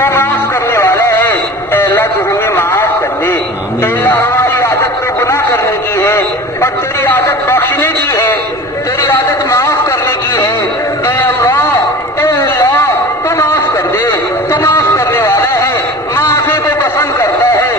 تو معاف کرنے والا ہے، اے اللہ تو ہمیں معاف کر دے۔ اے اللہ ہماری عادت تو گناہ کرنے کی ہے اور تیری عادت بخشنے کی ہے، تیری عادت معاف کرنے کی ہے۔ اے اللہ تو معاف کر دے، تو معاف کرنے والا ہے، معافی کو پسند کرتا ہے۔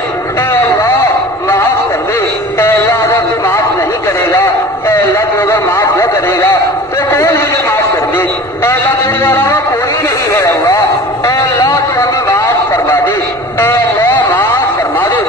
اے اللہ معاف کر دے۔ اے اللہ اگر تو معاف نہیں کرے گا، اے اللہ تو اگر معاف نہ کرے گا تو کون ہے یہ معاف کر دے؟ اے اللہ تیرے علاوہ کوئی نہیں ہے اللہ۔ اے اللہ تو ہمیں معاف فرما دے، اے اللہ معاف فرما دے۔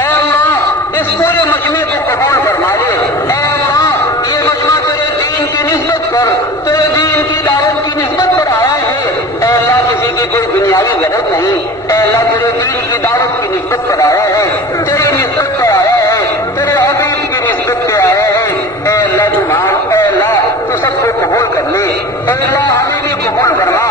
اے اللہ اس پورے مجمع کو قبول فرما دے۔ اے اللہ یہ مجمع تیرے دین کی نسبت پر، تیرے دین کی دعوت کی نسبت پر آیا ہے۔ اے اللہ کسی کی کوئی دنیاوی غرض نہیں، اے اللہ تیرے دین کی دعوت کی نسبت پر آیا ہے، تیری نسبت پر آیا ہے، تیرے حبیب کی نسبت پہ آیا ہے۔ اے اللہ تو معاف، اے اللہ تو سب کو قبول کر لے۔ اے اللہ ہمیں بھی قبول فرما،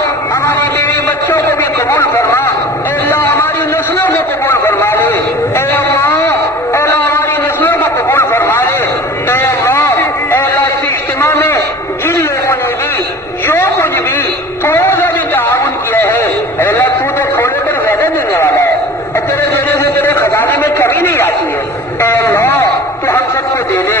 ہماری بیوی بچوں کو بھی قبول فرما۔ اے اللہ ہماری نسلوں کو قبول فرما لے۔ اے اللہ ہماری نسلوں کو قبول فرما لے۔ اے اللہ اس اجتماع میں جن لوگوں نے بھی جو کچھ بھی تھوڑا سا بھی تعاون کیا ہے، اے اللہ تو تھوڑے پر زیادہ دینے والا ہے، اور تیرے دینے سے تیرے خزانے میں کمی نہیں آتی ہے۔ اے اللہ تو ہم سب کو دے دے،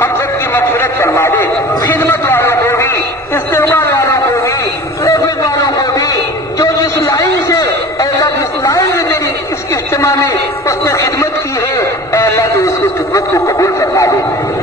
ہم سب کی مغفرت فرما دے، خدمت والوں کو بھی، استقبال والوں کو بھی، ٹریفک والوں کو بھی، جو جس لائن سے اے اللہ جس لائن میں تیری اس اجتماع میں اس نے خدمت کی ہے، اے اللہ تو اس کی خدمت کو قبول فرما دے۔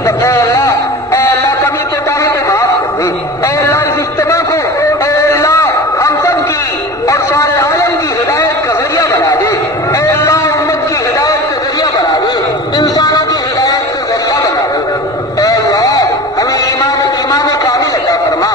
اے اللہ کمی کو تاہی کو معاف کر دے۔ اے اللہ اس اجتماع کو اے اللہ ہم سب کی اور سارے عالم کی ہدایت کا ذریعہ بنا دے۔ اے اللہ امت کی ہدایت کا ذریعہ بنا دے، انسانوں کی ہدایت کا ذریعہ بنا دے۔ اے اللہ ہمیں ایمان کامل عطا فرما،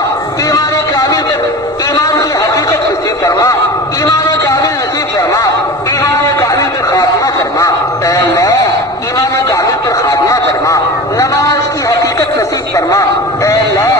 ایمان کی حقیقت نصیب فرما، ایمان کامل نصیب فرما، ایمان کامل پر خاتمہ فرما۔ اے اللہ ایمان کامل پر خاتمہ فرما، نماز کی حقیقت نصیب فرما۔ اے اللہ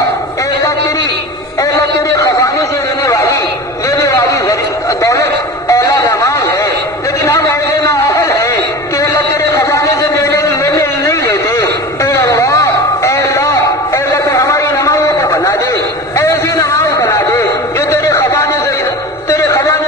تیرے خزانے سے لینے والی دولت اے اللہ نماز ہے، لیکن ہم ایسے نااہل ہیں کہ اللہ تیرے خزانے سے لینے نہیں لیتے۔ اے اللہ تو ہماری نمازوں کو بنا دے، ایسی نماز بنا دے جو تیرے خزانے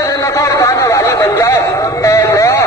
سے نفع اٹھانے والی بن جائے۔ اے اللہ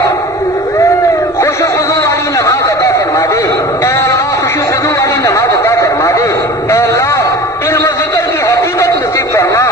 خوش و خضوع والی نماز عطا فرما دے۔ اے اللہ خوش و خضوع والی نماز عطا فرما دے۔ اے اللہ علم و ذکر کی حقیقت نصیب فرما،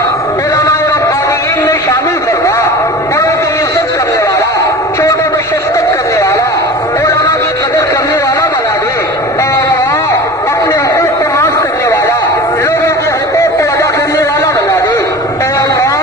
علماء ربانیین میں شامل فرما، بڑوں کی عزت کرنے والا، چھوٹوں پہ شفقت کرنے والا، علماء کی قدر کرنے والا بنا دے۔ اے اللہ اپنے حقوق کو معاف کرنے والا، لوگوں کے حقوق کو ادا کرنے والا بنا دے۔ اے اللہ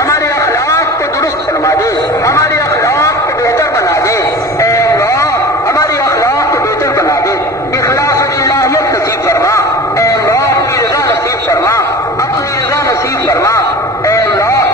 ہمارے اخلاق کو درست فرما دے، ہمارے اخلاق کو بہتر بنا دے۔ اے اللہ ہماری اخلاق کو بہتر بنا دے، اخلاص و الہیت نصیب فرما۔ اے اللہ اپنی رضا نصیب فرما، اپنی رضا نصیب فرما۔ اے اللہ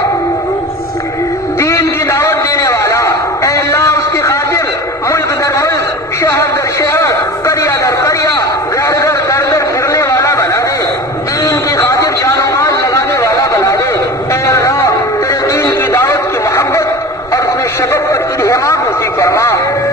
دین کی دعوت دینے والا، اے اللہ اس کی خاطر ملک در ملک، شہر در شہر، قریہ در قریہ، گھر گھر در در پھرنے والا بنا دے، دین کی خاطر جان و مال لگانے والا بنا دے۔ اے اللہ تیرے دین کی دعوت کی محبت اور اس میں شفقت کی انہمام نصیب فرما،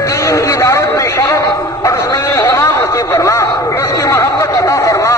دین کی دعوت میں شفقت اور اس میں انہمام نصیب فرما، اس کی محبت عطا فرما۔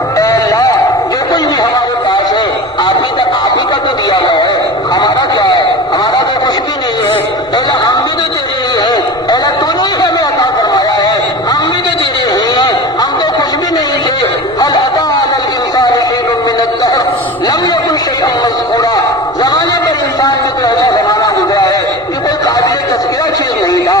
اے اللہ جو کچھ بھی ہمارے پاس ہے آپ ہی کا تو دیا ہوا ہے، ہمارا کیا ہے؟ ہمارا تو کچھ بھی نہیں ہے۔ اے اللہ ہم بھی تو تیرے ہی ہیں، اے اللہ تو نے ہمیں عطا فرمایا ہے، ہم بھی تو تیرے ہی ہیں، ہم تو کچھ بھی نہیں تھے۔ هل أتى على الإنسان حين من الدهر لم يكن شيئا مذكورا، زمانے پر انسان میں تو ایسا زمانہ گزرا ہے کہ کوئی قابل تذکرہ چیز نہیں تھا،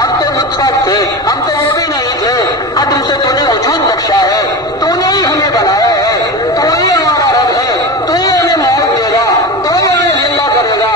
ہم تو نطفہ تھے، ہم تو وہ بھی نہیں تھے، اب ان سے تو نے وجود بخشا ہے، تو نے ہی ہمیں بنایا ہے، تو ہی ہمارا رب ہے، تو ہی ہمیں موت دے گا، تو ہی ہمیں زندہ کرے گا۔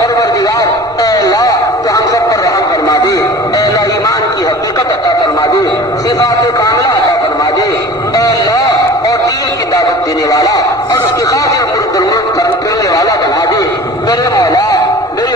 پروردگار اے اللہ تو ہم سب پر رحم فرما دے۔ اے اللہ ایمان کی حقیقت عطا فرما دے، صفات کاملہ عطا فرما دے۔ اے اللہ اور دین کی دعوت دینے والا اور اس کی خاطر ملک کرنے والا بنا دے۔ میرے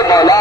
مولا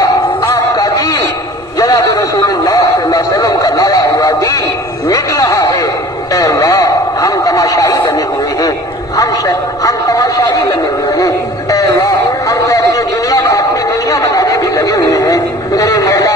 آپ کا دین جناب رسول اللہ صلی اللہ علیہ وسلم کا لایا ہوا دین مٹ رہا ہے۔ اے اللہ ہم تماشائی بنے ہوئے ہیں، ہم تماشائی بنے ہوئے ہیں۔ اے اللہ ہم تو اپنی دنیا بنانے بھی لگے ہوئے ہیں۔ میرے مولا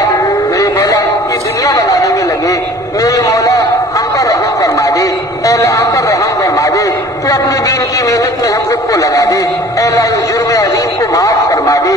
یہ دنیا بنانے میں لگے، میرے مولا ہم پر رحم فرما دے۔ اے اللہ ہم پر رحم فرما دے، تو اپنے دین کی محنت میں ہم سب کو لگا دے۔ اے اللہ اس جرم عظیم کو معاف فرما دے۔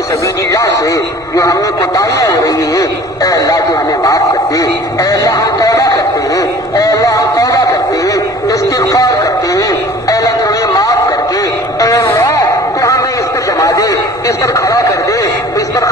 فی سبیل اللہ سے جو ہم نے کوتاہیاں ہو رہی ہیں، اے اللہ تو ہمیں معاف کر دے۔ اے اللہ ہم توبہ کرتے ہیں، اے اللہ ہم توبہ کرتے ہیں، استغفار کرتے ہیں، اے اللہ تو ہمیں معاف کر دے۔ اے اللہ تو ہمیں اس پر جما دے، اس پر کھڑا کر دے، اس پر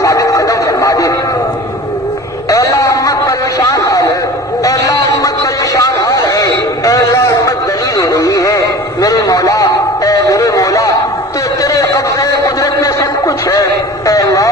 ثابت قدم فرما دے۔ اے اللہ امت پریشان حال ہے، اے اللہ امت پریشان حال ہے، اے اللہ امت دلیل ہو رہی ہے۔ میرے مولا، اے میرے مولا، تو تیرے قبضے قدرت میں سب کچھ ہے۔ اے اللہ